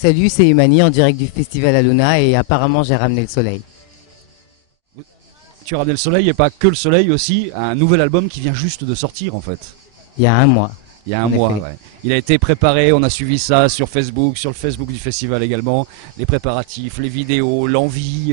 Salut, c'est Imani en direct du Festival Aluna et apparemment j'ai ramené le soleil. Tu as ramené le soleil et pas que le soleil aussi, un nouvel album qui vient juste de sortir en fait. Il y a un mois. Il y a un En mois, effet. ouais. Il a été préparé, on a suivi ça sur Facebook, sur le Facebook du festival également, les préparatifs, les vidéos, l'envie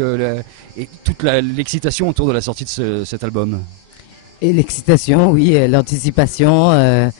et toute l'excitation autour de la sortie de cet album. Et l'excitation, oui, l'anticipation.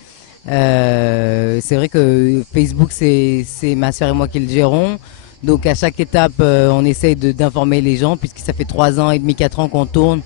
C'est vrai que Facebook, c'est ma soeur et moi qui le gérons. Donc à chaque étape, on essaye d'informer les gens, puisque ça fait 3 ans et demi, 4 ans qu'on tourne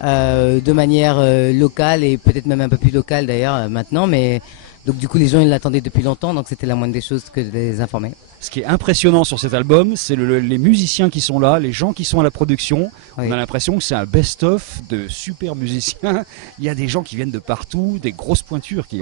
de manière locale et peut-être même un peu plus locale d'ailleurs maintenant. Mais donc du coup, les gens ils l'attendaient depuis longtemps, donc c'était la moindre des choses que de les informer. Ce qui est impressionnant sur cet album, c'est les musiciens qui sont là, les gens qui sont à la production. Oui. On a l'impression que c'est un best-of de super musiciens. Il y a des gens qui viennent de partout, des grosses pointures qui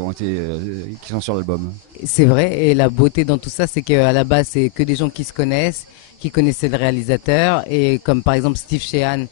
sont sur l'album. C'est vrai, et la beauté dans tout ça, c'est qu'à la base, c'est que des gens qui se connaissent, qui connaissaient le réalisateur, et comme par exemple Steve Sheehan,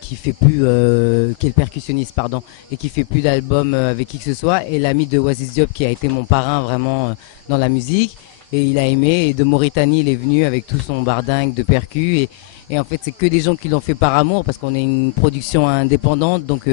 qui fait plus, qui est le percussionniste, pardon, et qui fait plus d'albums avec qui que ce soit, et l'ami de Oasis Diop, qui a été mon parrain vraiment dans la musique, et il a aimé, et de Mauritanie, il est venu avec tout son bardingue de percus, et en fait, c'est que des gens qui l'ont fait par amour, parce qu'on est une production indépendante, donc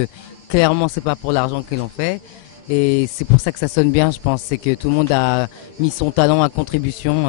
clairement, c'est pas pour l'argent qu'ils l'ont fait. Et c'est pour ça que ça sonne bien, je pense. C'est que tout le monde a mis son talent à contribution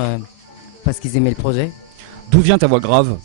parce qu'ils aimaient le projet. D'où vient ta voix grave?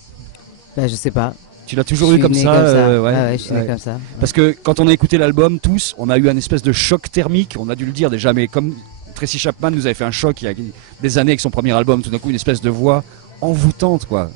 Ben, je sais pas. Tu l'as toujours Je eu suis comme né ça, comme ça. ouais, Ah ouais, je suis né comme ça. Parce que quand on a écouté l'album, tous, on a eu un espèce de choc thermique, on a dû le dire déjà, mais comme Tracy Chapman nous avait fait un choc il y a des années avec son premier album, tout d'un coup une espèce de voix envoûtante, quoi.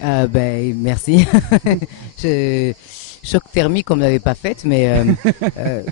Ben, merci. Choc thermique, on ne l'avait pas faite, mais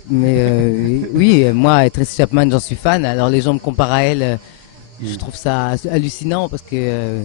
oui, moi, Tracy Chapman, j'en suis fan. Alors les gens me comparent à elle, je trouve ça hallucinant parce que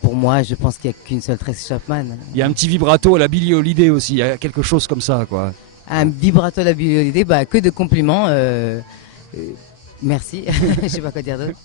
pour moi, je pense qu'il n'y a qu'une seule Tracy Chapman. Il y a un petit vibrato à la Billie Holiday aussi, il y a quelque chose comme ça, quoi. Un vibrato à la Billie Holiday, bah, que de compliments. Merci, je sais pas quoi dire d'autre.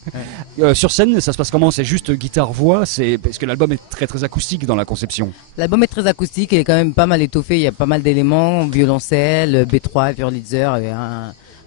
Ouais. Sur scène, ça se passe comment? C'est juste guitare-voix, parce que l'album est très très acoustique dans la conception. L'album est très acoustique, il est quand même pas mal étoffé, il y a pas mal d'éléments, violoncelle, B3, Wurlitzer,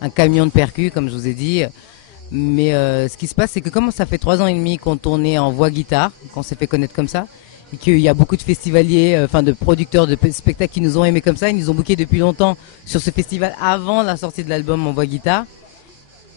un camion de percus comme je vous ai dit. Mais ce qui se passe, c'est que comme ça fait 3 ans et demi qu'on tournait en voix guitare, qu'on s'est fait connaître comme ça, et qu'il y a beaucoup de festivaliers, enfin de producteurs de spectacles qui nous ont aimés comme ça, ils nous ont bookés depuis longtemps sur ce festival avant la sortie de l'album en voix guitare.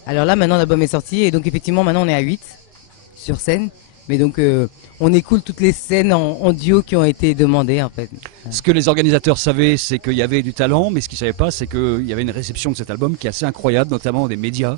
Alors là, maintenant, l'album est sorti et donc effectivement, maintenant, on est à 8 sur scène. Mais donc, on écoule toutes les scènes en duo qui ont été demandées, en fait. Ce que les organisateurs savaient, c'est qu'il y avait du talent, mais ce qu'ils ne savaient pas, c'est qu'il y avait une réception de cet album qui est assez incroyable, notamment des médias.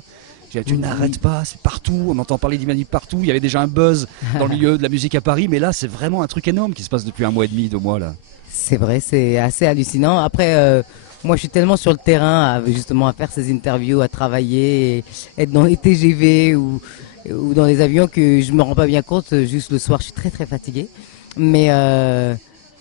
Tu n'arrêtes pas, c'est partout, on entend parler d'Imani partout. Il y avait déjà un buzz dans le milieu de la musique à Paris, mais là, c'est vraiment un truc énorme qui se passe depuis 1 mois et demi, 2 mois, là. C'est vrai, c'est assez hallucinant. Après, moi, je suis tellement sur le terrain, justement, à faire ces interviews, à travailler, et être dans les TGV ou dans les avions que je me rends pas bien compte. Juste le soir, je suis très très fatiguée. Mais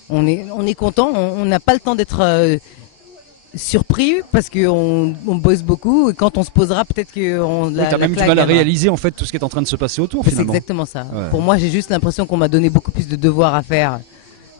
on est content. On n'a pas le temps d'être surpris parce qu'on bosse beaucoup. Et quand on se posera, peut-être qu'on Oui, t'as même du mal à réaliser en fait tout ce qui est en train de se passer autour. C'est Finalement. exactement ça. Ouais. Pour moi, j'ai juste l'impression qu'on m'a donné beaucoup plus de devoirs à faire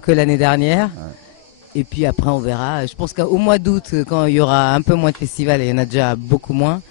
que l'année dernière. Ouais. Et puis après, on verra. Je pense qu'au mois d'août, quand il y aura un peu moins de festivals, et il y en a déjà beaucoup moins,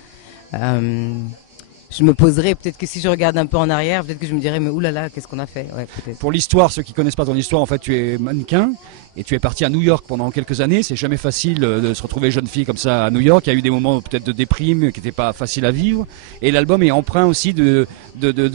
je me poserai, peut-être que si je regarde un peu en arrière, peut-être que je me dirais, mais oulala, qu'est-ce qu'on a fait? Ouais, peut-être. Pour l'histoire, ceux qui connaissent pas ton histoire, en fait, tu es mannequin et tu es parti à New York pendant quelques années. C'est jamais facile de se retrouver jeune fille comme ça à New York. Il y a eu des moments peut-être de déprime qui n'étaient pas faciles à vivre. Et l'album est empreint aussi de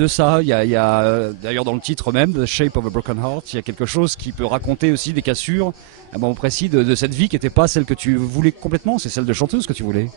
ça. Il y a d'ailleurs dans le titre même, The Shape of a Broken Heart, il y a quelque chose qui peut raconter aussi des cassures, à un moment précis de cette vie qui n'était pas celle que tu voulais complètement. C'est celle de chanteuse que tu voulais.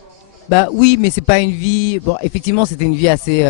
Bah oui, mais c'est pas une vie. Bon, effectivement, c'était une vie assez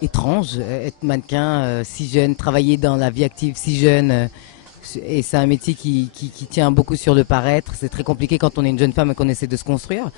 étrange, être mannequin si jeune, travailler dans la vie active si jeune. Et c'est un métier qui tient beaucoup sur le paraître. C'est très compliqué quand on est une jeune femme et qu'on essaie de se construire.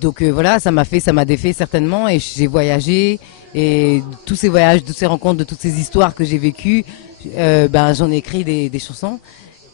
Donc voilà, ça m'a défait certainement. Et j'ai voyagé. Et tous ces voyages, toutes ces rencontres, de toutes ces histoires que j'ai vécues, j'en ai écrit des chansons.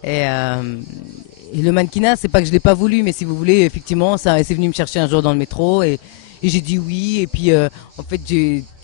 Et le mannequinat, c'est pas que je l'ai pas voulu, mais si vous voulez, effectivement, c'est venu me chercher un jour dans le métro et j'ai dit oui. Et puis, en fait,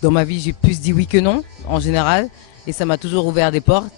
dans ma vie, j'ai plus dit oui que non, en général. Et ça m'a toujours ouvert des portes.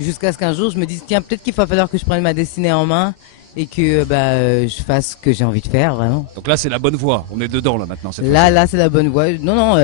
Jusqu'à ce qu'un jour, je me dise, tiens, peut-être qu'il va falloir que je prenne ma destinée en main et que je fasse ce que j'ai envie de faire, vraiment. Donc là, c'est la bonne voie. On est dedans là maintenant. Là, c'est la bonne voie. Non,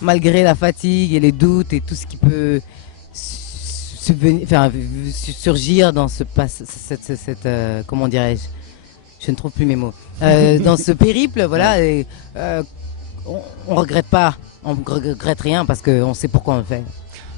malgré la fatigue et les doutes et tout ce qui peut surgir dans comment dirais-je, je ne trouve plus mes mots. Dans ce périple, voilà, et, on regrette pas, on regrette rien parce qu'on sait pourquoi on le fait.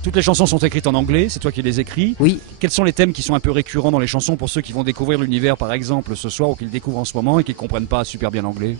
Toutes les chansons sont écrites en anglais, c'est toi qui les écris. Oui. Quels sont les thèmes qui sont un peu récurrents dans les chansons pour ceux qui vont découvrir l'univers par exemple ce soir ou qui le découvrent en ce moment et qui ne comprennent pas super bien l'anglais?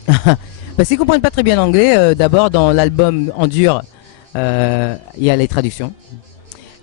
S'ils ne comprennent pas très bien l'anglais, d'abord dans l'album En dur, il y a les traductions.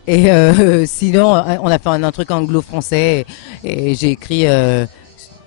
Et sinon, on a fait un truc anglo-français et j'ai écrit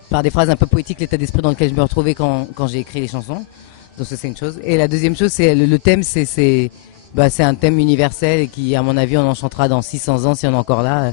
par des phrases un peu poétiques l'état d'esprit dans lequel je me retrouvais quand j'ai écrit les chansons. Donc ça c'est une chose. Et la deuxième chose, c'est le thème, c'est un thème universel et qui, à mon avis, on en chantera dans 600 ans si on est encore là.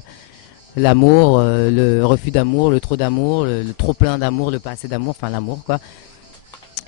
L'amour, le refus d'amour, le trop d'amour, le trop plein d'amour, le pas assez d'amour, enfin l'amour quoi.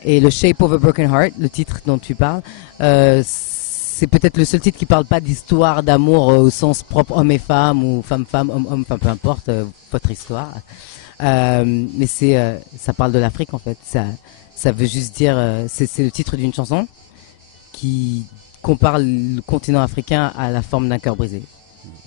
Et le Shape of a Broken Heart, le titre dont tu parles, c'est peut-être le seul titre qui parle pas d'histoire d'amour au sens propre homme et femme ou femme-femme, homme-homme, enfin peu importe votre histoire. Mais ça parle de l'Afrique en fait. Ça veut juste dire, c'est le titre d'une chanson qui compare le continent africain à la forme d'un cœur brisé.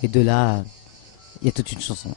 Et de là, il y a toute une chanson.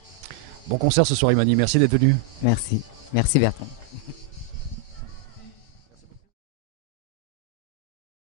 Bon concert ce soir, Imani. Merci d'être venu. Merci. Merci Bertrand.